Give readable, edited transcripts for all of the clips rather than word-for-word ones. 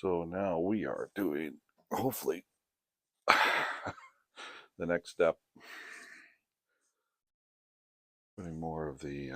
So now we are doing, hopefully, the next step, putting more of the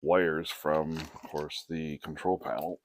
wires from, of course, the control panel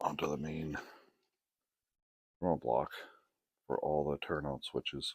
onto the main remote block for all the turnout switches.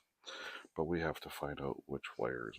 But we have to find out which wire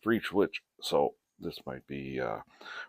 for each switch. So this might be,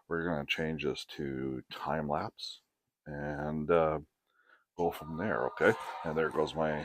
we're going to change this to time lapse and go from there, okay? And there goes my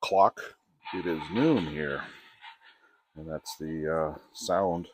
clock. It is noon here, and that's the sound.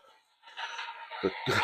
But here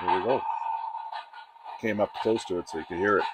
we go. Came up close to it so you could hear it.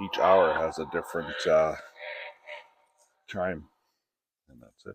Each hour has a different chime, and that's it.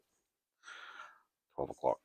12 o'clock.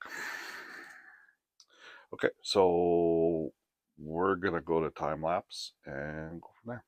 Okay, so we're gonna go to time lapse and go from there.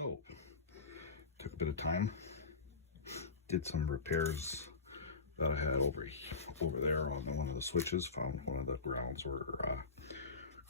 So, took a bit of time, did some repairs that I had over there on one of the switches, found one of the grounds were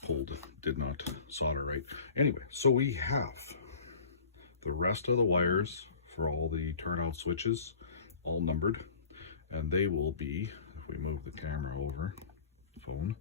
cold, did not solder right. Anyway, so we have the rest of the wires for all the turnout switches all numbered, and they will be, if we move the camera over the phone,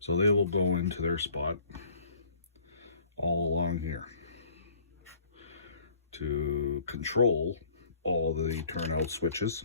so they will go into their spot all along here to control all the turnout switches.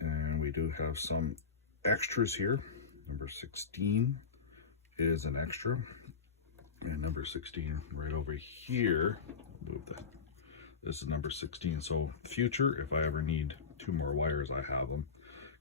And we do have some extras here. Number 16 is an extra, and number 16 right over here, move that, this is number 16. So future, if I ever need 2 more wires, I have them.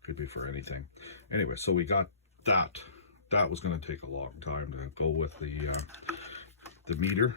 Could be for anything. Anyway, so we got that. That was going to take a long time to go with the meter,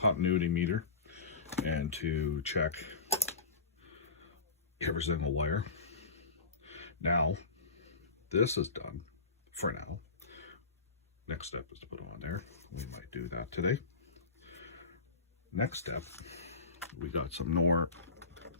continuity meter, and to check every single wire. Now, this is done for now. Next step is to put it on there. We might do that today. Next step, we got some more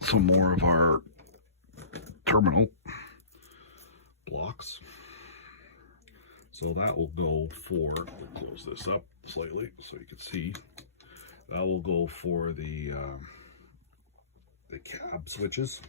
of our terminal blocks. So that will go for, I'll close this up slightly so you can see, that will go for the cab switches,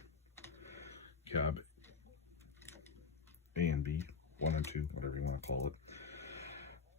cab A and B, 1 and 2, whatever you want to call it.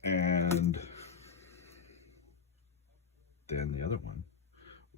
And then the other one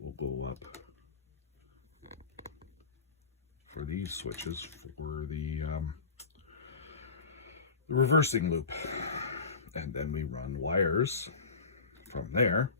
will go up for these switches for the reversing loop. And then we run wires from there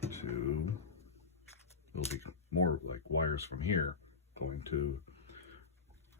to, there'll be more like wires from here going to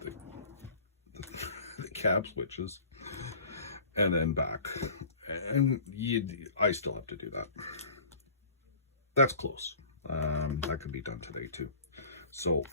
the cab switches, and then back. And I still have to do that. That's close. That could be done today too. So,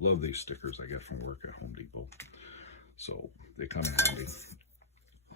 love these stickers I get from work at Home Depot. So, they come in handy.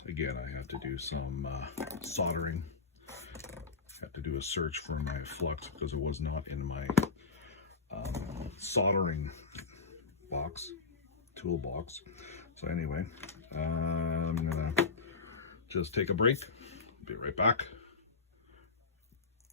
Again, I had to do some soldering. Had to do a search for my flux because it was not in my soldering box, toolbox. So anyway, I'm gonna just take a break. Be right back.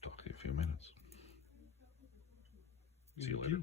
Talk to you in a few minutes. See you later.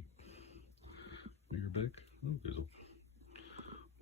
You're back. Oh, there's a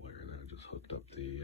wire there. Just hooked up the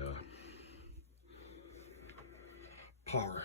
power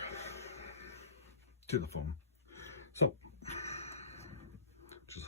to the phone. So just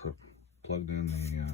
plugged in the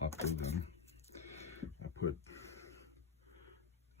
hot glue in. I put,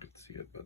you can see it, but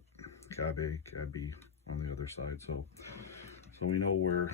cab A, cab B on the other side, so we know where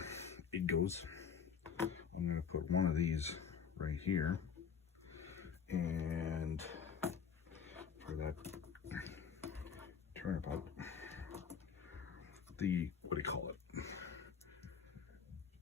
it goes. I'm going to put one of these right here, and for that turnabout, the, what do you call it,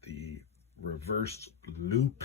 the reverse loop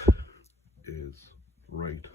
is right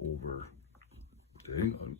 over, hang on,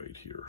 right here,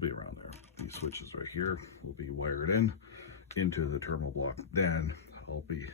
be around there. These switches right here will be wired into the terminal block. Then I'll be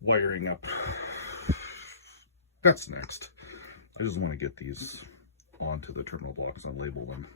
wiring up, that's next. I just want to get these onto the terminal blocks and label them,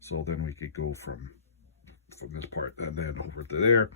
so then we could go from this part and then over to there.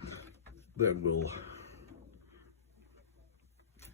Then we'll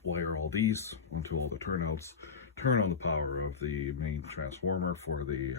wire all these onto all the turnouts, turn on the power of the main transformer for the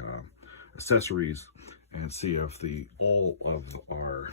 accessories, and see if all of our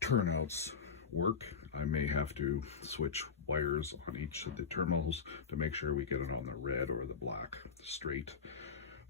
turnouts work. I may have to switch wires on each of the terminals to make sure we get it on the red or the black. Straight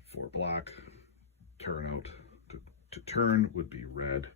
for black, turnout to turn would be red.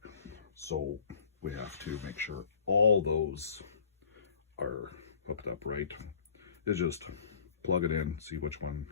So we have to make sure all those are hooked up right. It's just plug it in, see which one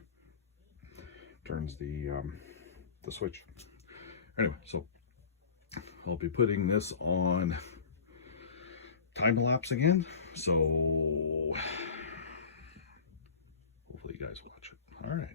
turns the switch. Anyway, so I'll be putting this on time lapse again, so hopefully you guys watch it. All right.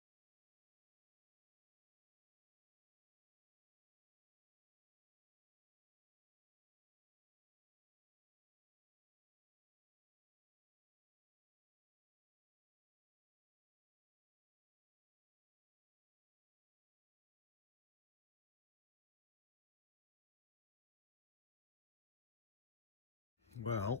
Well,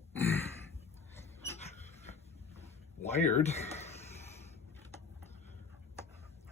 wired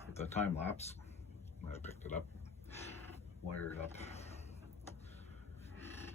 with the time lapse. I picked it up, wired up.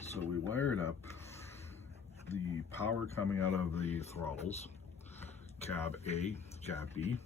So we wired up the power coming out of the throttles, cab A, cab B,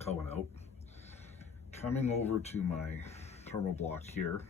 coming out, coming over to my terminal block here.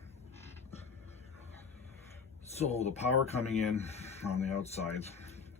So the power coming in on the outside,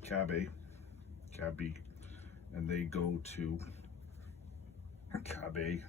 cab A, cab B, and they go to cab A,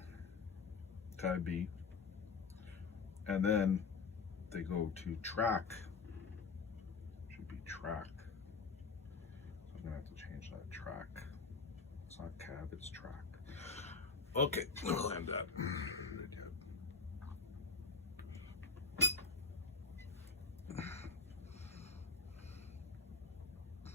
cab B, and then they go to track, should be track. So I'm gonna have to change that, track. It's not cab, it's track. Okay, we'll end that.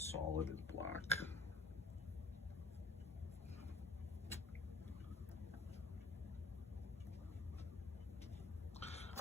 solid is black.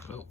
Well,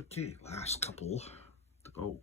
okay, last couple to go.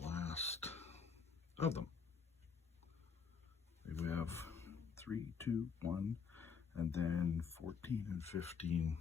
Last of them. We have 3, 2, 1, and then 14 and 15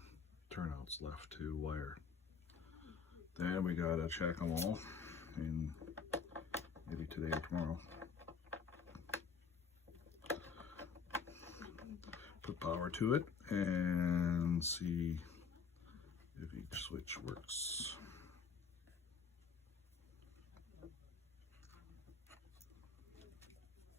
turnouts left to wire. Then we gotta check them all, and maybe today or tomorrow. Put power to it and see if each switch works.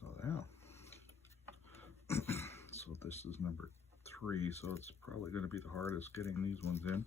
So yeah. So this is number 3, so it's probably going to be the hardest getting these ones in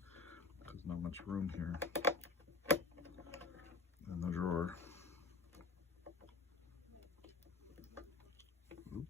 because not much room here in the drawer. Oop.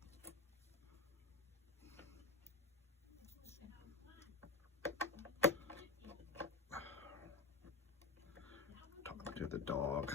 Talk to the dog.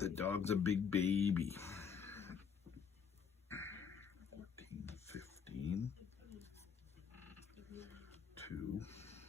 The dog's a big baby. 14, 15. 2.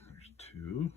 There's 2.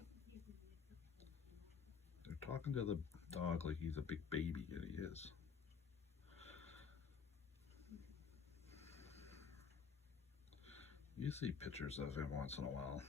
They're talking to the dog like he's a big baby, and he is. You see pictures of him once in a while.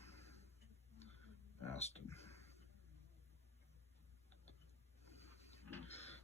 Aston.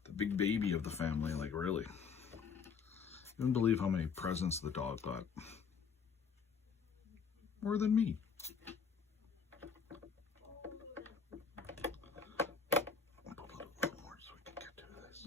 The big baby of the family, like really. You wouldn't believe how many presents the dog got. More than me. I'll put a little more so we can get to this.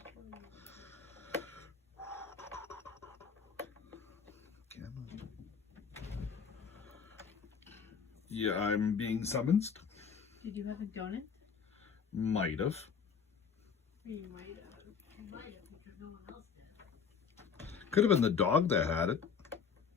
Yeah, I'm being summoned. Did you have a donut? Might have. You might have. You might have because no one else did. Could have been the dog that had it.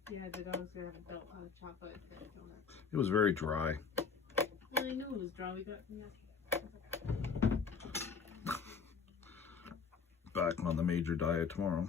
Yeah, the dog's gonna have a chocolate donut. It was very dry. Well, I knew it was dry. We got it from yesterday. Back on the major diet tomorrow.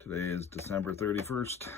Today is December 31st.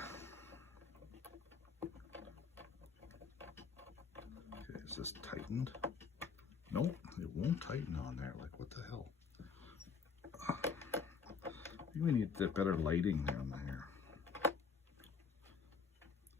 Okay, is this tightened? Nope, it won't tighten on there. Like, what the hell? I think we need better lighting down there.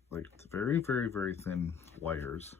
Like, very, very, very thin wires.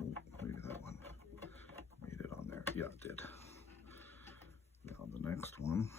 Oh, maybe that one made it on there. Yeah, it did. Now the next one,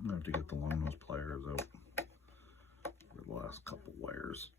I'm gonna have to get the long nose pliers out for the last couple wires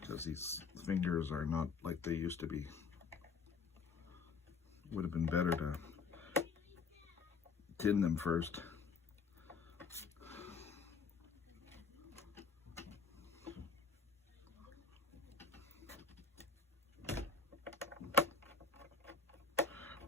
because these fingers are not like they used to be. Would have been better to tin them first.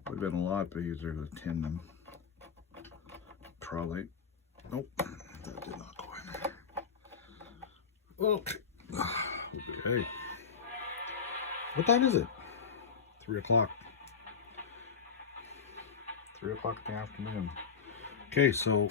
Would have been a lot easier to tin them. Probably. Nope, that did not go in. Okay. Okay. What time is it? 3 o'clock. 3 o'clock in the afternoon. Okay, so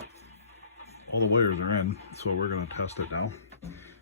all the wires are in, so we're going to test it now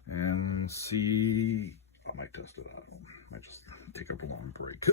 and see. I might test it out. I might just take up a long break.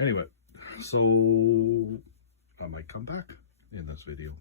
Anyway, so I might come back in this video.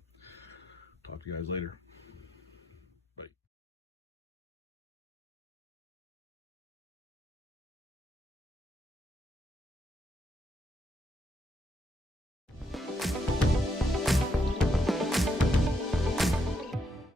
Talk to you guys later.